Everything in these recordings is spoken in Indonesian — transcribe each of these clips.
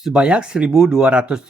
Sebanyak 1.237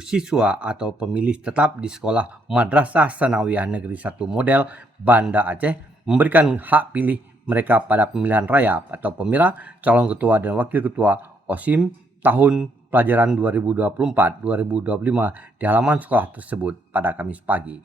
siswa atau pemilih tetap di Sekolah Madrasah Sanawiyah Negeri 1 Model Banda Aceh memberikan hak pilih mereka pada pemilihan raya atau pemilihan calon ketua dan wakil ketua OSIM tahun pelajaran 2024-2025 di halaman sekolah tersebut pada Kamis pagi.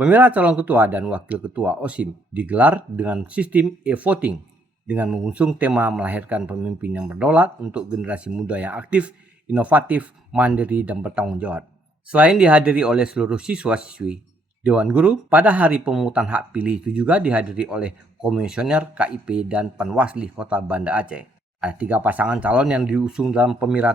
Pemilihan calon ketua dan wakil ketua OSIM digelar dengan sistem e-voting dengan mengusung tema melahirkan pemimpin yang berdaulat untuk generasi muda yang aktif, inovatif, mandiri, dan bertanggung jawab. Selain dihadiri oleh seluruh siswa-siswi, Dewan Guru pada hari pemungutan hak pilih itu juga dihadiri oleh Komisioner KIP dan Panwasli Kota Banda Aceh. Ada 3 pasangan calon yang diusung dalam pemilihan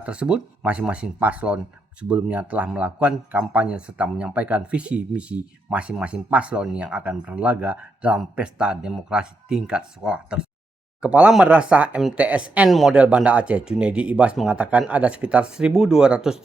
tersebut. Masing-masing paslon sebelumnya telah melakukan kampanye serta menyampaikan visi misi masing-masing paslon yang akan berlaga dalam pesta demokrasi tingkat sekolah tersebut. Kepala Madrasah MTSN Model Banda Aceh, Junaidi Ibas, mengatakan ada sekitar 1.237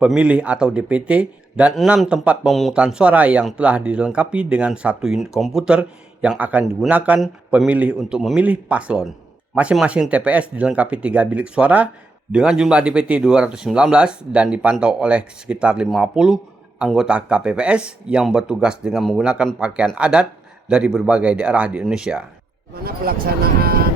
pemilih atau DPT dan 6 tempat pemungutan suara yang telah dilengkapi dengan 1 unit komputer yang akan digunakan pemilih untuk memilih paslon. Masing-masing TPS dilengkapi 3 bilik suara dengan jumlah DPT 219 dan dipantau oleh sekitar 50 anggota KPPS yang bertugas dengan menggunakan pakaian adat dari berbagai daerah di Indonesia. Mana pelaksanaan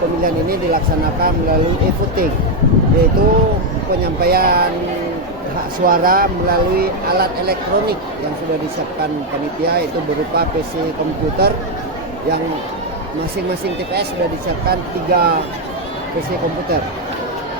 pemilihan ini dilaksanakan melalui e-voting, yaitu penyampaian hak suara melalui alat elektronik yang sudah disiapkan panitia, yaitu berupa PC komputer yang masing-masing TPS sudah disiapkan 3 PC komputer.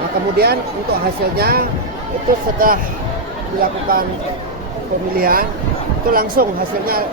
Nah, kemudian untuk hasilnya itu setelah dilakukan pemilihan itu langsung hasilnya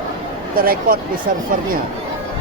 terrekod di servernya.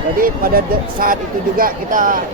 Jadi pada saat itu juga kita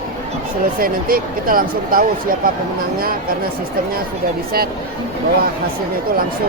selesai nanti kita langsung tahu siapa pemenangnya karena sistemnya sudah di-set bahwa hasilnya itu langsung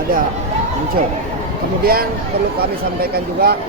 ada muncul. Kemudian perlu kami sampaikan juga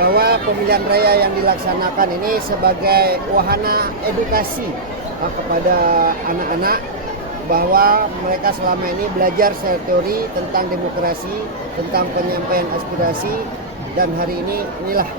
bahwa pemilihan raya yang dilaksanakan ini sebagai wahana edukasi kepada anak-anak bahwa mereka selama ini belajar secara teori tentang demokrasi, tentang penyampaian aspirasi, dan hari ini inilah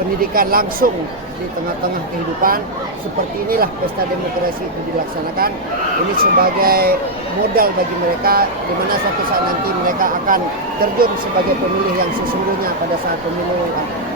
pendidikan langsung di tengah-tengah kehidupan. Seperti inilah pesta demokrasi itu dilaksanakan. Ini sebagai modal bagi mereka di mana suatu saat nanti mereka akan terjun sebagai pemilih yang sesungguhnya pada saat pemilu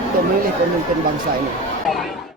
untuk memilih pemimpin bangsa ini.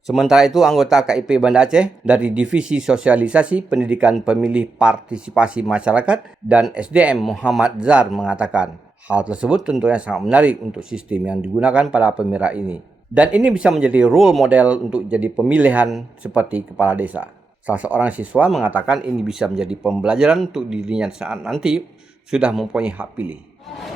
Sementara itu, anggota KIP Banda Aceh dari Divisi Sosialisasi Pendidikan Pemilih Partisipasi Masyarakat dan SDM Muhammad Zar mengatakan hal tersebut tentunya sangat menarik untuk sistem yang digunakan pada pemilihan ini. Dan ini bisa menjadi role model untuk jadi pemilihan seperti kepala desa. Salah seorang siswa mengatakan ini bisa menjadi pembelajaran untuk dirinya saat nanti sudah mempunyai hak pilih.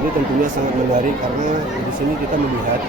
Ini tentunya sangat menarik karena di sini kita melihat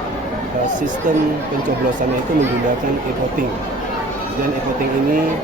sistem pencoblosannya itu menggunakan e-voting. Dan e-voting ini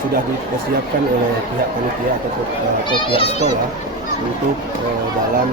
sudah dipersiapkan oleh pihak panitia atau pihak sekolah untuk dalam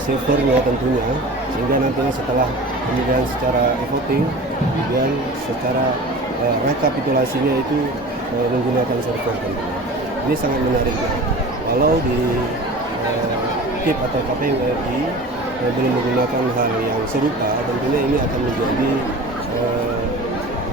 servernya tentunya, sehingga nantinya setelah pemilihan secara e-voting, kemudian secara rekapitulasinya itu menggunakan server tentunya. Ini sangat menarik. Kalau di KIP atau KPU RI belum menggunakan hal yang serupa, tentunya ini akan menjadi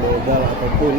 modal ataupun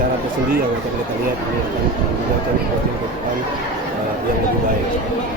cara tersendiri yang akan kita lihat ini akan menggunakan e-voting ke depan yang lebih baik.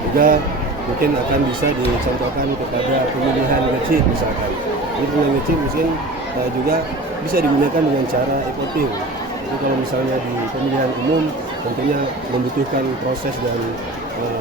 Juga mungkin akan bisa dicontohkan kepada pemilihan kecil misalkan. Ini pemilihan kecil mungkin juga bisa digunakan dengan cara e-voting. Jadi kalau misalnya di pemilihan umum tentunya membutuhkan proses dan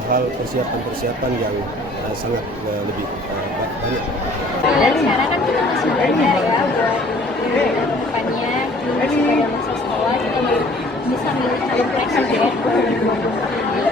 hal persiapan-persiapan yang sangat lebih banyak. Dan sekarang kan kita masih belajar ya buat depannya, masih pada masa sekolah kita bisa milih calon presiden 2024 ini.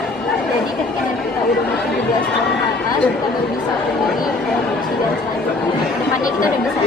Jadi ketika nanti kita udah masuk 17 tahun ke atas, kita baru bisa memilih presiden selanjutnya. Depannya kita udah bisa.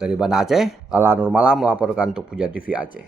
Dari Banda Aceh, Lala Nurmala melaporkan untuk Puja TV Aceh.